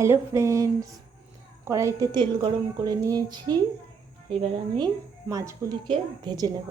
Hello friends, কড়াইতে তেল গরম করে নিয়েছি। এবার আমি মাছগুলিকে ভেজে নেব।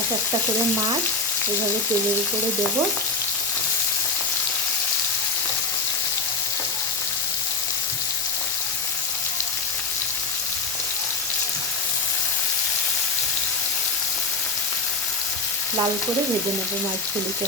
এক একটা করে মাছ এভাবে তেলের উপরে দেব। লাল করে ভেজে নেব মাছগুলিকে।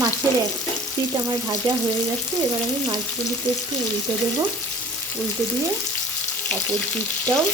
মাছের এক পিঠ আমার ভাজা হয়ে গেছে। এবার আমি মাছগুলিকে একটু উল্টে দেব। উল্টে দিয়ে অপর পিঠটাও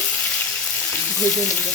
ভেজে নেব।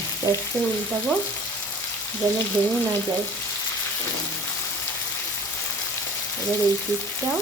আস্তে আস্তে উল্টাবো যেন ভেঙে না যায়। এবার এই পিঠটাও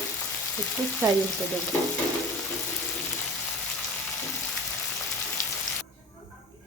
একটু ফ্রাই হতে দেবো।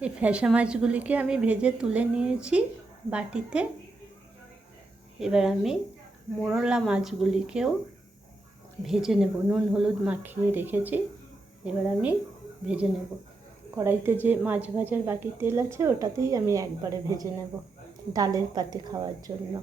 এই ফ্যাসা মাছগুলিকে আমি ভেজে তুলে নিয়েছি বাটিতে। এবার আমি মোরলা মাছগুলিকেও ভেজে নেব। নুন হলুদ মাখিয়ে রেখেছি, এবার আমি ভেজে নেব। কড়াইতে যে মাছ ভাজার বাকি তেল আছে ওটাতেই আমি একবারে ভেজে নেব ডালের পাতে খাওয়ার জন্য।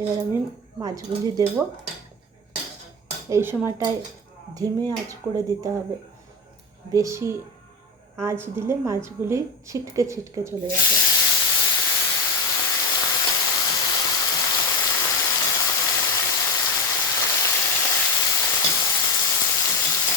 এবার আমি মাছগুলি দেব। এই সময়টায় ধিমে আঁচ করে দিতে হবে। বেশি আঁচ দিলে মাছগুলি ছিটকে ছিটকে চলে যাবে।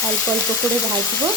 অল্প অল্প করে ভাজবো।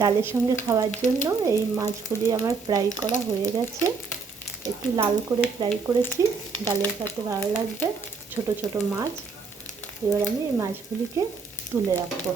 ডালের সঙ্গে খাওয়ার জন্য এই মাছগুলি আমার ফ্রাই করা হয়ে গেছে। একটু লাল করে ফ্রাই করেছি, ডালের সাথে ভালো লাগবে। ছোট ছোট মাছ। এবার আমি এই মাছগুলিকে তুলে রাখবো।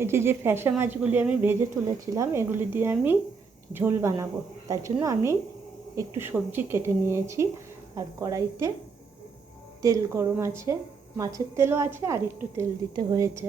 এই যে ফ্যাসা মাছগুলি আমি ভেজে তুলেছিলাম, এগুলি দিয়ে আমি ঝোল বানাবো। তার জন্য আমি একটু সবজি কেটে নিয়েছি। আর কড়াইতে তেল গরম আছে, মাছের তেলও আছে, আর একটু তেল দিতে হয়েছে।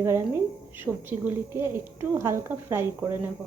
এবার আমি সবজিগুলিকে একটু হালকা ফ্রাই করে নেব।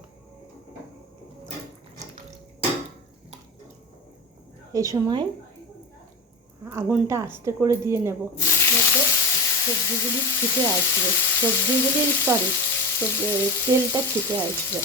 এই সময় আগুনটা আস্তে করে দিয়ে নেব, যাতে সবজিগুলি ছিটে আসবে। তেলটা ছিটে আসবে।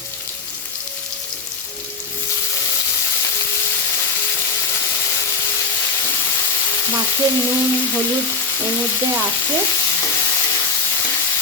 মাছের নুন হলুদ এর মধ্যে আছে,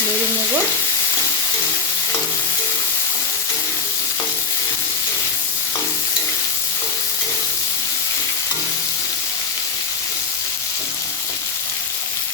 নেড়ে নেব।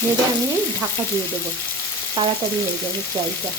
নেড়ে আমি ঢাকা দিয়ে দেবো, তাড়াতাড়ি হয়ে যাবে ফ্রাইটা।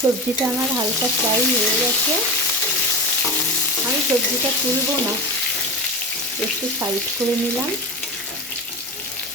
সবজিটা আমার হালকা ফ্রাই হয়ে গেছে। আমি সবজিটা তুলবো না, একটু সাইড করে নিলাম।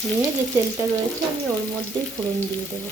নিয়ে যে তেলটা রয়েছে আমি ওর মধ্যেই ফোড়ন দিয়ে দেবো।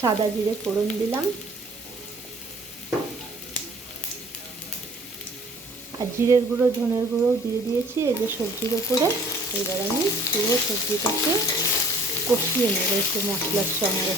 সাদা জিরে ফোড়ন দিলাম, আর জিরের গুঁড়ো ধনের গুঁড়োও দিয়ে দিয়েছি এই যে সবজির ওপরে। এবার আমি পুরো সবজিটাকে কষিয়ে নেব একটু মশলার সঙ্গে।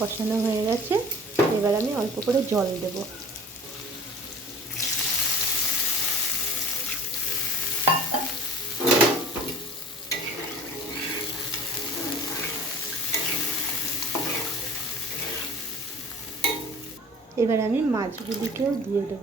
কষানো হয়ে গেছে। এবার আমি অল্প করে জল দেব। এবার আমি মাছগুলিকেও দিয়ে দেব।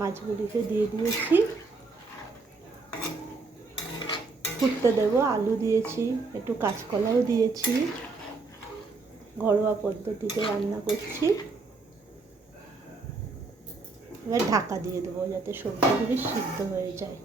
মাছগুলিকে দিয়ে দিয়েছি, ফুটতে দেব। আলু দিয়েছি, একটু কাঁচকলাও দিয়েছি। ঘরোয়া পদ্ধতিতে রান্না করছি। এবার ঢাকা দিয়ে দেবো যাতে সবজিগুলি সিদ্ধ হয়ে যায়।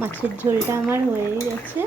মাছের ঝোলটা আমার হয়েই গেছে।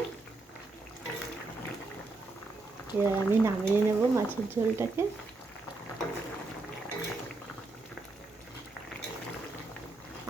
এবার আমি নামিয়ে নেব মাছের ঝোলটাকে।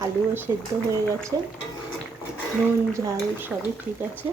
আলুও সেদ্ধ হয়ে গেছে, নুন ঝাল সবই ঠিক আছে।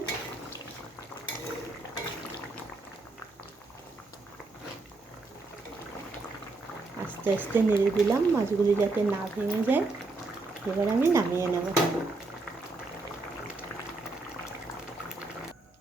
আস্তে আস্তে নেড়ে দিলাম মাছগুলি যাতে না ভেঙে যায়। এবার আমি নামিয়ে নেব।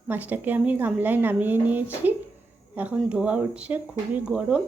মাছটাকে আমি গামলায় নামিয়ে নিয়েছি, এখন ধোয়া উঠছে, খুবই গরম।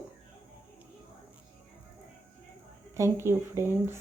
Thank you friends.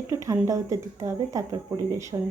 একটু ঠান্ডা হতে দিতে হবে, তারপর পরিবেশন।